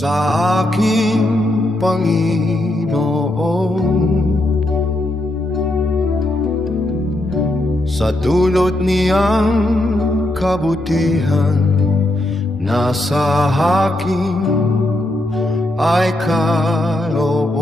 sa aking Panginoon. Sa dulot niyang kabutihan, nasa akin ay kaloob.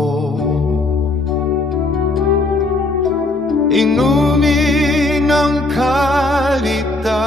Inumin ang kaligtasan,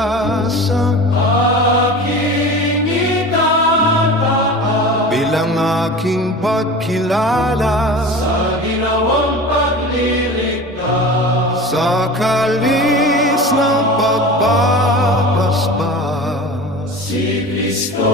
aking itataan bilang aking pagkilala sa ginawang pagliligtas. sa kalis ng pagbabasbas, Si Kristo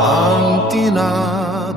ang tinatanggap.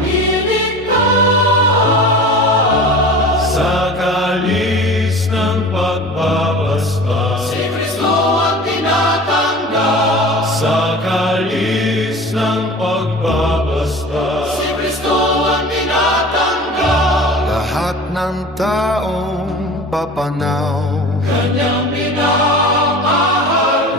niligtas sa kalis ng pagbabasbas. Si Kristo ang tinatanggap sa kalis ng pagbabasbas. Si Kristo ang tinatanggap Lahat ng taong papanaw, kanyang minamahal.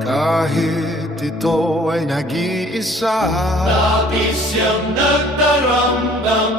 kahit ito ay nag-iisa, Labis siyang nagdaramdam,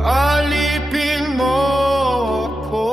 alipin mo ako,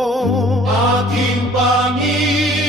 aking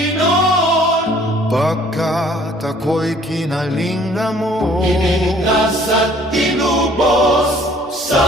Panginoon. pagkat ako'y kinalinga mo. Iniligtas at tinubos sa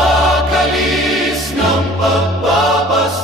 kalis ng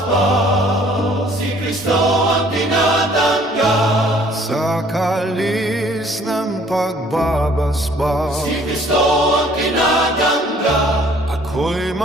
pagbabasbas. Si Kristo ang tinatanggap, Sa kalis ng pagbabasbas, si Kristo ang tinatanggap. ako'y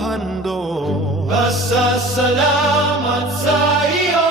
maghahandog Pasasalamat sa iyo,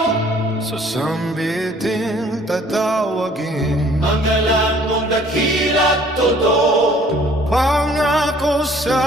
sasambitin, tatawagin, ang ngalan mong dakila't totoo. pangako sa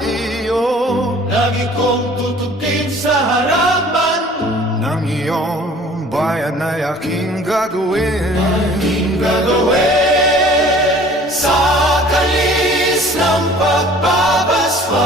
iyo Lagi kong tutugtin sa harapan, ng iyong bayan ay aking gagawin. aking gagawin sa kalis ng pagbabasbas.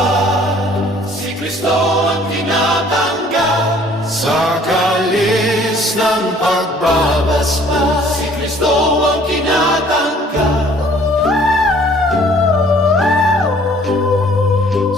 Si Kristo ang tinatanggap Sa kalis ng pagbabasbas, si Kristo ang tinatanggap.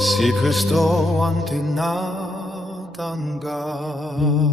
si Kristo ang tinatanggap.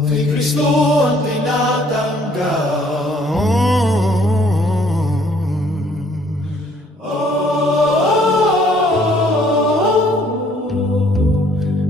Si Kristo ang tinatanggap.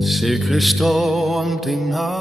Si Kristo ang tinatanggap.